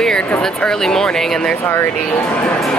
weird because it's early morning and there's already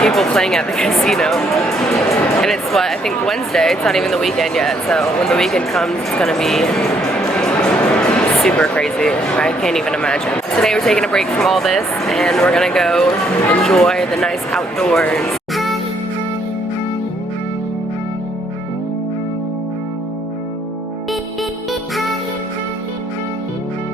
people playing at the casino. And it's what, I think Wednesday, it's not even the weekend yet, so when the weekend comes it's gonna be super crazy. I can't even imagine. Today we're taking a break from all this and we're gonna go enjoy the nice outdoors.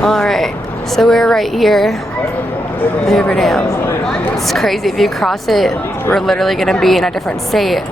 Alright, so we're right here, the Hoover Dam. It's crazy, if you cross it, we're literally gonna be in a different state.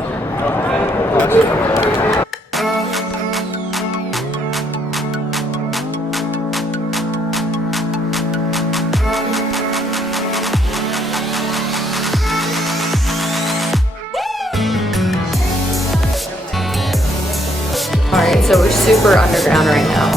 Alright, so we're super underground right now.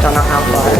Don't know how far.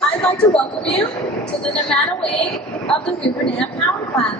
I'd like to welcome you to the Nevada wing of the Hoover Dam Power Plant.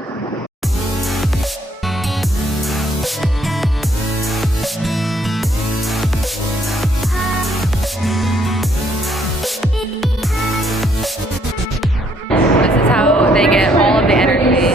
This is how they get all of the energy,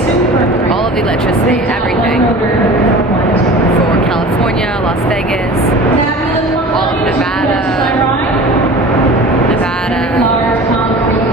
all of the electricity, everything. For California, Las Vegas, all of Nevada,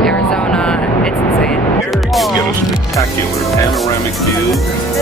Arizona, it's insane. Here you get a spectacular panoramic view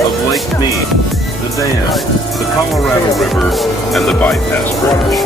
of Lake Mead, the dam, the Colorado River, and the bypass bridge.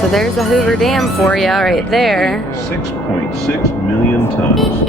So there's the Hoover Dam for you right there. 6.6 million tons.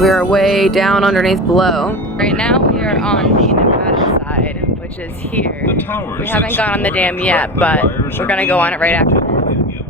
We are way down underneath below. Right now we are on the Nevada side, which is here. We haven't gone on the dam yet, but we're gonna go on it right after this.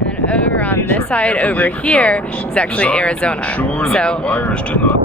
And then over on this side over here is actually Arizona. So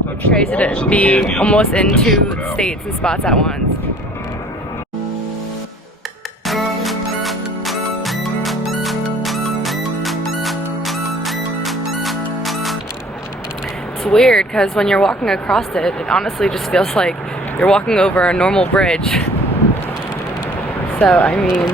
it's crazy to be almost in two states and spots at once. It's weird because when you're walking across it, it honestly just feels like you're walking over a normal bridge. So, I mean,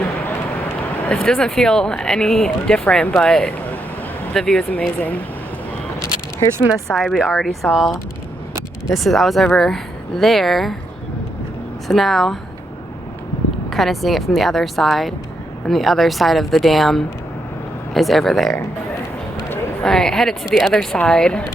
it doesn't feel any different, but the view is amazing. Here's from the side we already saw. I was over there. So now, kind of seeing it from the other side. And the other side of the dam is over there. Alright, headed to the other side.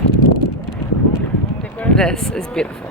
This is beautiful.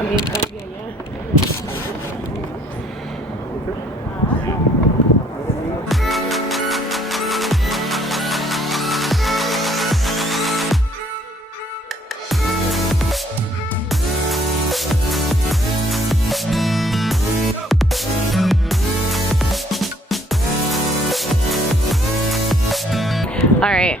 Alright,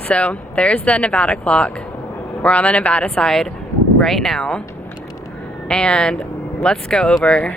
so there's the Nevada clock. We're on the Nevada side right now. And let's go over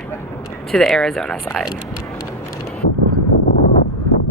to the Arizona side.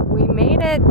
We made it.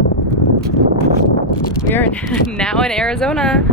We are now in Arizona.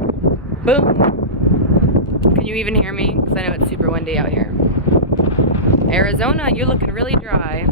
Boom. Can you even hear me? Because I know it's super windy out here. Arizona, you're looking really dry.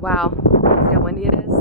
Wow, see how windy it is?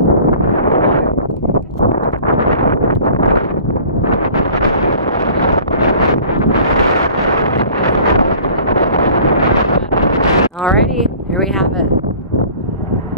Alrighty, here we have it.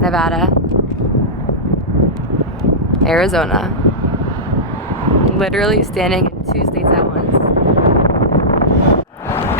Nevada, Arizona. Literally standing in two states at once.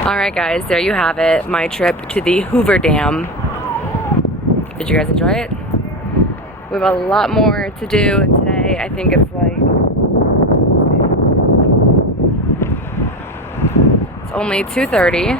Alright guys, there you have it. My trip to the Hoover Dam. Did you guys enjoy it? We have a lot more to do today. I think it's like, it's only 2:30,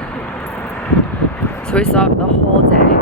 so we still have the whole day.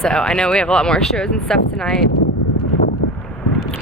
So I know we have a lot more shows and stuff tonight,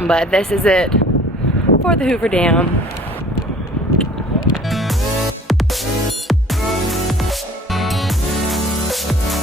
but this is it for the Hoover Dam.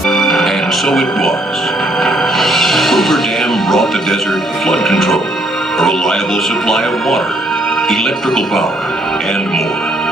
And so it was. Hoover Dam brought the desert flood control, a reliable supply of water, electrical power, and more.